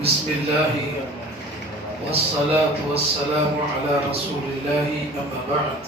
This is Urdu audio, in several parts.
بسم الله والصلاة والسلام على رسول الله أما بعد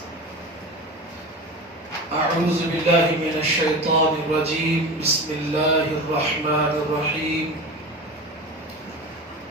أعوذ بالله من الشيطان الرجيم بسم الله الرحمن الرحيم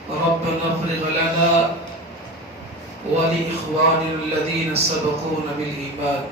ربنا افرغ لنا ولإخواننا الذين سبقونا بالإيمان.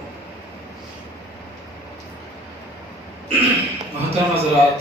محترم حضرات،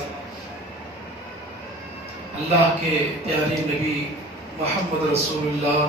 اللہ کے پیارے نبی محمد رسول اللہ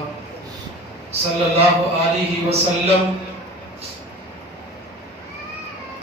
صلی اللہ علیہ وسلم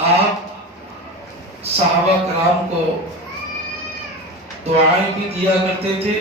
آپ صحابہ کرام کو دعائیں بھی دیا کرتے تھے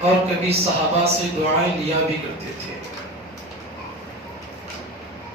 اور کبھی صحابہ سے دعائیں لیا بھی کرتے تھے.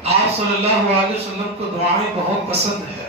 آپ صلی اللہ علیہ وسلم کو دعائیں بہت پسند ہے،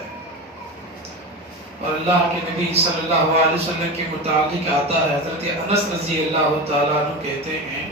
اور اللہ کے نبی صلی اللہ علیہ وسلم کے متعلق آتا ہے، حضرت انس رضی اللہ تعالیٰ عنہ کہتے ہیں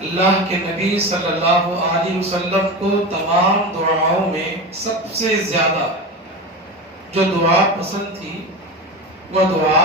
اللہ کے نبی صلی اللہ علیہ وسلم کو تمام دعاؤں میں سب سے زیادہ جو دعا پسند تھی وہ دعا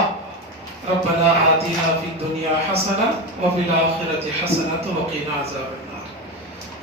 ربنا آتنا فی الدنیا حسنہ وفی الآخرۃ حسنہ وقنا عذاب النار.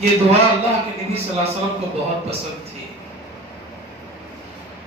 یہ دعا اللہ کے نبی صلی اللہ علیہ وسلم کو بہت پسند تھی،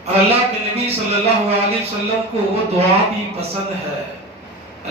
اور اللہ کے نبی صلی اللہ علیہ وسلم کو وہ دعا بھی پسند ہے،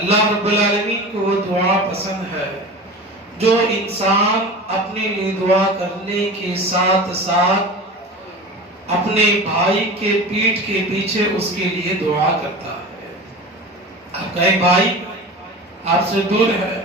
اللہ رب العالمین کو وہ دعا پسند ہے جو انسان اپنے لیے دعا کرنے کے ساتھ ساتھ اپنے بھائی کے پیٹھ کے پیچھے اس کے لیے دعا کرتا ہے. آپ کا ایک بھائی آپ سے دور ہے،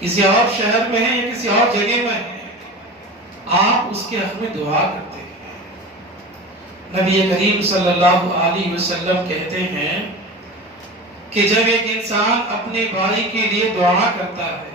کسی اور شہر میں ہے یا کسی اور جگہ میں ہے، آپ اس کے حق میں دعا کرتے ہیں. نبی کریم صلی اللہ علیہ وسلم کہتے ہیں کہ جب ایک انسان اپنے بھائی کے لیے دعا کرتا ہے،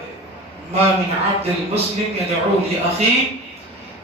ما من عبد المسلم يدعو لأخيه،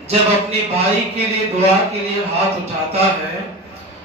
جب اپنے بھائی کے لیے دعا کے لیے ہاتھ اٹھاتا ہے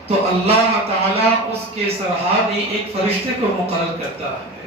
تو اللہ تعالیٰ اس کے سرحانے ایک فرشتے کو مقرر کرتا ہے،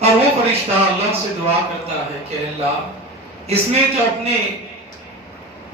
اور وہ فرشتہ اللہ سے دعا کرتا ہے کہ اللہ اس نے جو اپنے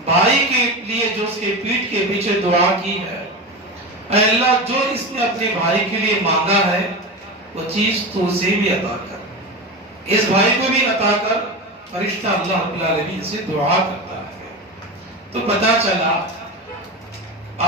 بھائی کے لیے جو اس کے پیٹھ کے پیچھے دعا کی ہے، اے اللہ جو اس نے اپنے بھائی کے لیے مانگا ہے وہ چیز تو اسے بھی عطا کر، اس بھائی کو بھی عطا کر. فرشتہ اللہ رب العالمین سے دعا کرتا ہے. تو پتہ چلا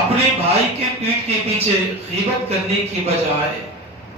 اپنے بھائی کے پیٹھ کے پیچھے غیبت کرنے کی بجائے،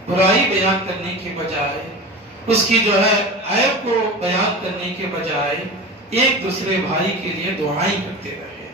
برائی بیان کرنے کی بجائے، اس کی جو ہے عیب کو بیان کرنے کے بجائے ایک دوسرے بھائی کے لیے دعائیں کرتے رہے.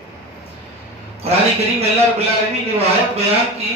قرآن کریم میں اللہ رب العالمین نے وہ آیت بیان کی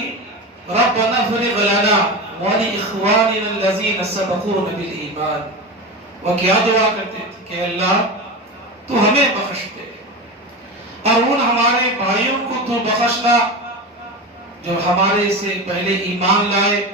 ربنا افرغ لنا ولإخواننا الذين سبقونا بالإيمان. وہ کیا دعا کرتے تھے کہ اللہ تو ہمیں بخش دے اور ان ہمارے بھائیوں کو تو بخشنا جو ہمارے سے پہلے ایمان لائے.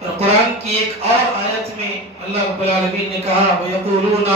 اور قرآن کی ایک اور آیت میں اللہ رب العالمین نے کہا وَيَقُولُونَ،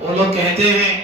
وہ لوگ کہتے ہیں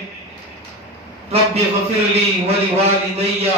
رب اغفر لی ولوالدی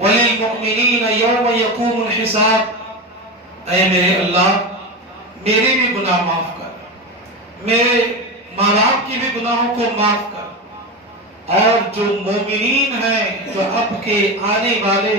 وللمؤمنین یوم یقوم الحساب، اے میرے اللہ میرے بھی گناہ معاف کر، میرے ماں باپ کی بھی گناہوں کو معاف کر، اور جو مومنین ہیں جو اب کے آنے والے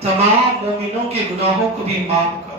تمام مومنوں کے گناہوں کو بھی معاف کر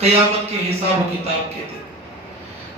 قیامت کے حساب و کتاب کے دن.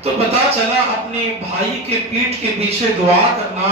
تو پتا چلا اپنے بھائی کے پیٹھ کے پیچھے دعا کرنا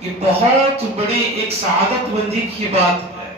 یہ بہت بڑی ایک سعادت مندی کی بات ہے،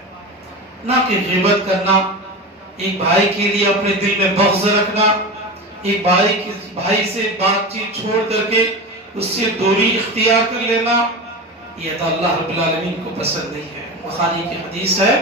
نہ کہ غیبت کرنا، ایک بھائی کے لیے اپنے دل میں بغض رکھنا، ایک بھائی سے بات چیت چھوڑ کر کے اس سے دوری اختیار کر لینا، یہ تو اللہ رب العالمین کو پسند نہیں ہے. بخاری کی حدیث ہے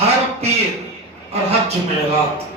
ہر پیر اور ہر جمعرات،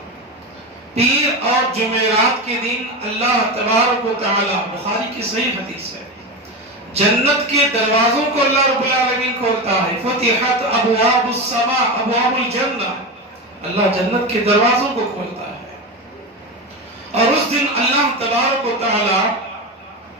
پیر اور جمعرات کے دن اللہ تبارک و تعالی، بخاری کی صحیح حدیث ہے، جنت کے دروازوں کو اللہ رب العالمین کھولتا ہے. فتحت ابواب السماء ابواب الجنہ، اللہ جنت کے دروازوں کو کھولتا ہے، اور اس دن اللہ تبارک و تعالی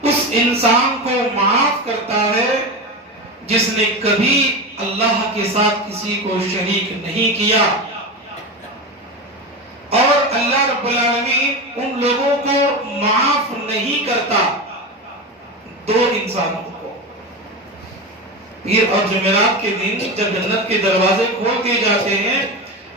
اس انسان کو معاف کرتا ہے جس نے کبھی اللہ کے ساتھ کسی کو شریک نہیں کیا. اور اللہ رب العالمین ان لوگوں کو معاف نہیں کرتا دو انسانوں کو. پیر اور جمعرات کے دن جب جنت کے دروازے کھول دیے جاتے ہیں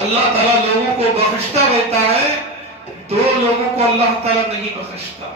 اللہ تعالیٰ لوگوں کو بخشتا رہتا ہے، دو لوگوں کو اللہ تعالیٰ نہیں بخشتا۔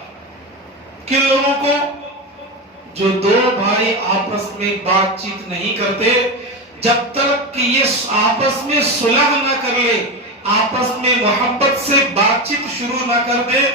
کن لوگوں کو؟ جو دو بھائی آپس میں بات چیت نہیں کرتے، جب تک کہ یہ آپس میں صلح نہ کر لے، آپس میں محبت سے بات چیت شروع نہ کر دے،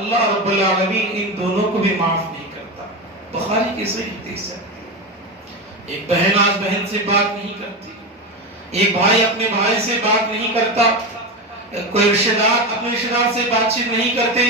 اللہ رب العالمین ان دونوں کو بھی معاف نہیں کرتا۔ بخاری کی صحیح حدیث ہے۔ ایک بہن آج بہن سے بات نہیں کرتی، ایک بھائی اپنے بھائی سے بات نہیں کرتا، کوئی رشتہ دار اپنے رشتہ دار سے بات چیت نہیں کرتے،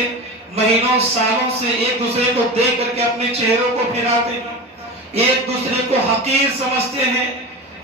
مہینوں سالوں سے ایک دوسرے کو دیکھ کر کے اپنے چہروں کو پھراتے ہیں، ایک دوسرے کو حقیر سمجھتے ہیں،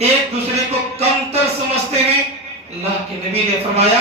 ایک دوسرے کو کمتر سمجھتے ہیں۔ اللہ کے نبی نے فرمایا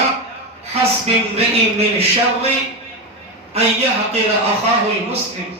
حسب امرئ من شر ان يحقر اخاہ المسلم،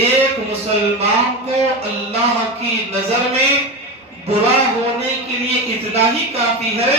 ایک مسلمان کو اللہ کی نظر میں برا ہونے کے لیے اتنا ہی کافی ہے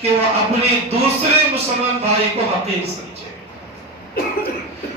کہ وہ اپنے دوسرے مسلمان بھائی کو حقیر سمجھے۔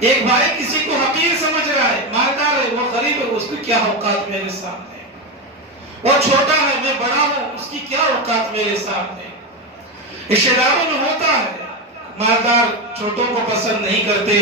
ایک بھائی کسی کو حقیر سمجھ رہا ہے، مالدار ہے، وہ غریب ہے، اس کی کیا اوقات میرے سامنے، وہ چھوٹا ہے میں بڑا ہوں، اس کی کیا اوقات میرے سامنے۔ رشتہ داروں میں ہوتا ہے، مالدار چھوٹوں کو پسند نہیں کرتے،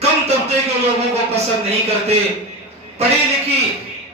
کم طبقے کے لوگوں کو پسند نہیں کرتے، پڑھی لکھی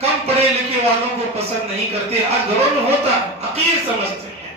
کم پڑھے لکھے والوں کو پسند نہیں کرتے۔ آج گھروں میں ہوتا ہے، حقیر سمجھتے ہیں۔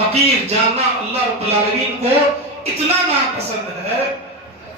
حقیر جاننا اللہ رب العالمین کو اتنا ناپسند ہے۔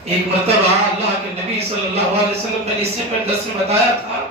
ایک مرتبہ اللہ کے نبی صلی اللہ علیہ وسلم نے اس سے پہلے درس میں بتایا تھا،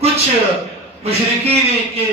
کچھ مشرکین کے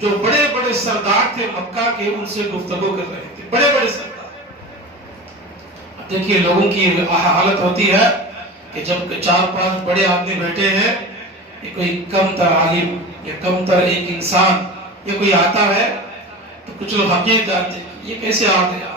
جو بڑے بڑے سردار تھے مکہ کے، ان سے گفتگو کر رہے تھے، بڑے بڑے سردار۔ دیکھیے لوگوں کی حالت ہوتی ہے کہ جب 4-5 بڑے آدمی بیٹھے ہیں، یہ کوئی کم تر عالم یا کم تر ایک انسان یا کوئی آتا ہے تو کچھ لوگ حقیر جانتے ہیں، یہ کیسے آ گیا،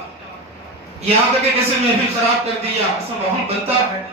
یہاں تک کہ کیسے محفل خراب کر دیا، ایسا ماحول بنتا ہے۔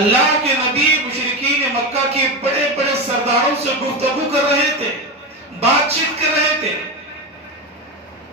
اللہ کے نبی مشرکین مکہ کے بڑے بڑے سرداروں سے گفتگو کر رہے تھے، بات چیت کر رہے تھے۔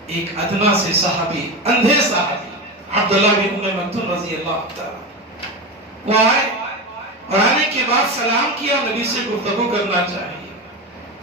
ایک ادنا سے صحابی، اندھے صحابی عبداللہ بن ام مکتوم رضی اللہ تعالی، وہ آئے اور آنے کے بعد سلام کیا، نبی سے گفتگو کرنا چاہیے۔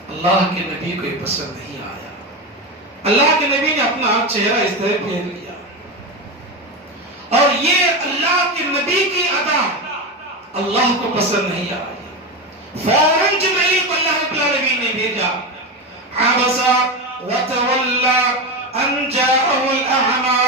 اللہ کے نبی کو یہ پسند نہیں آیا۔ اللہ کے نبی نے اپنا چہرہ اس طرح پھیر لیا، اور یہ اللہ کے نبی کی ادا اللہ کو پسند نہیں آئی۔ فوراً جبرائیل کو اللہ رب العالمین نے بھیجا، عبس وتولى ان جاءه الاعمى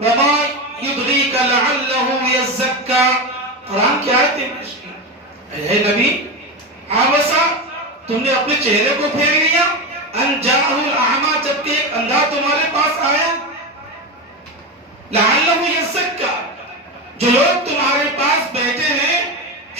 وما يدريك لعله يزكى۔ قرآن کی آیت ہے، اے نبی عبسا، تم نے اپنے چہرے کو پھیر لیا، ان جاءه الاعمى، جبکہ ایک اندھا تمہارے پاس آیا، لعله يزكى، جو لوگ تمہارے پاس بیٹھے ہیں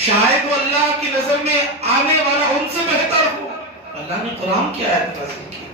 شاید وہ اللہ کی نظر میں آنے والا ان سے بہتر ہو۔ اللہ نے قرآن کی آیت نازل کی،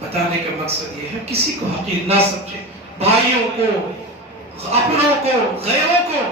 بتانے کا مقصد یہ ہے کسی کو حقیر نہ سمجھے، بھائیوں کو، اپنوں کو، غیروں کو۔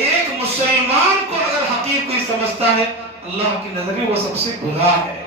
ایک مسلمان کو اگر حقیر کوئی سمجھتا ہے، اللہ کی نظر میں وہ سب سے برا ہے۔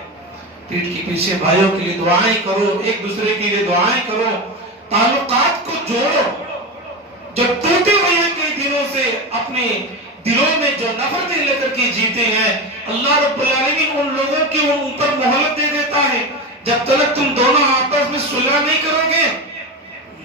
پیٹھ کے پیچھے بھائیوں کے لیے دعائیں کرو، ایک دوسرے کے لیے دعائیں کرو، تعلقات کو جوڑو۔ جب ٹوٹے ہوئے کئی دنوں سے اپنے دلوں میں جو نفرتیں لے کر کے جیتے ہیں، اللہ رب العالمین ان لوگوں کے اوپر مہلت دے دیتا ہے، جب تک تم دونوں آپس میں صلح نہیں کرو گے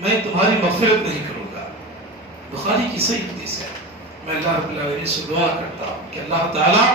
میں تمہاری مغفرت نہیں کروں گا۔ بخاری کی صحیح حدیث ہے۔ میں اللہ رب العالمین سے دعا کرتا ہوں کہ اللہ تعالیٰ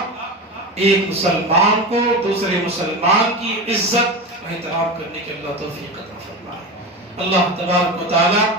ایک مسلمان کو دوسرے مسلمان کی عزت و احترام کرنے کے اللہ توفیق عطا فرمائے۔ اللہ تبارک و تعالیٰ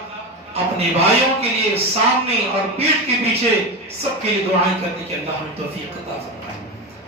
اپنے بھائیوں کے لیے سامنے اور پیٹھ کے پیچھے سب کے لیے دعائیں کرنے کے اللہ ہمیں توفیق عطا فرمائے۔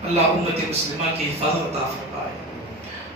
اللہ امت مسلمہ کی حفاظت عطا فرمائے۔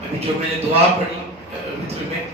ابھی جو میں نے دعا پڑھی وتر میں،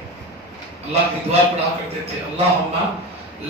اللہ کی دعا پڑھا کرتے تھے، اللہم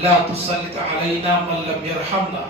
لا تسلط علینا من لم یرحمنا،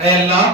اے اللہ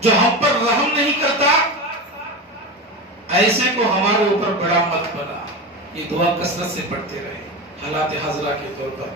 جو ہم پر رحم نہیں کرتا ایسے کو ہمارے اوپر بڑا مت بنا۔ یہ دعا کثرت سے پڑھتے رہے حالات حاضرہ کے طور پر۔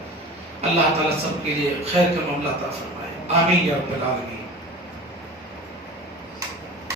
اللہ تعالیٰ سب کے لیے خیر کا معاملہ عطا فرمائے، آمین یا رب العالمین۔